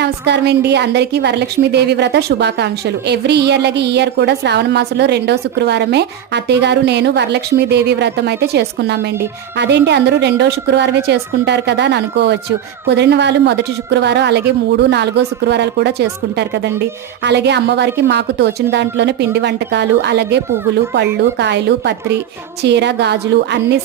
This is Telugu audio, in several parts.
నమస్కారం అండి. అందరికీ వరలక్ష్మీదేవి వ్రత శుభాకాంక్షలు. ఎవ్రీ ఇయర్ లాగే ఈ ఇయర్ కూడా శ్రావణ మాసంలో రెండో శుక్రవారమే అత్తయ్య గారు నేను వరలక్ష్మీదేవి వ్రతం అయితే చేసుకున్నామండి. అదేంటి అందరూ రెండో శుక్రవారమే చేసుకుంటారు కదా అని అనుకోవచ్చు. కుదిరిన వాళ్ళు మొదటి శుక్రవారం అలాగే 3, 4 శుక్రవారాలు కూడా చేసుకుంటారు కదండి. అలాగే అమ్మవారికి మాకు తోచిన దాంట్లోనే పిండి వంటకాలు అలాగే పువ్వులు, పళ్ళు, కాయలు, పత్రి, చీర, గాజులు అన్నీ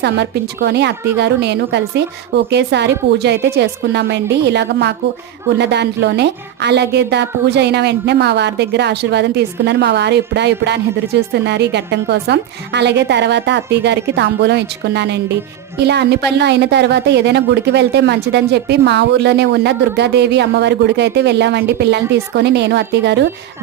సమర్పించుకొని అత్తయ్య గారు నేను కలిసి ఒకేసారి పూజ అయితే చేసుకున్నామండి. ఇలాగ మాకు ఉన్న దాంట్లోనే అలాగే పూజ అయిన వెంటనే మా వారి దగ్గర ఆశీర్వాదం తీసుకున్నాను. మా వారు ఎప్పుడా అని ఎదురు చూస్తున్నారు ఈ ఘట్టం కోసం. అలాగే తర్వాత అత్తయ్య గారికి తాంబూలం ఇచ్చుకున్నానండి. ఇలా అన్ని పనులు అయిన తర్వాత ఏదైనా గుడికి వెళ్తే మంచిదని చెప్పి మా ఊర్లోనే ఉన్న దుర్గాదేవి అమ్మవారి గుడికి అయితే వెళ్ళామండి. పిల్లల్ని తీసుకొని నేను అత్తయ్య గారు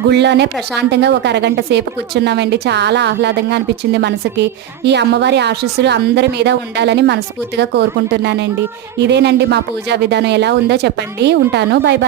గుళ్ళోనే ప్రశాంతంగా ఒక అరగంట సేపు కూర్చున్నామండి. చాలా ఆహ్లాదంగా అనిపించింది మనసుకి. ఈ అమ్మవారి ఆశీస్సులు అందరి మీద ఉండాలని మనస్ఫూర్తిగా కోరుకుంటున్నానండి. ఇదేనండి మా పూజా విధానం. ఎలా ఉందో చెప్పండి. ఉంటాను. By by.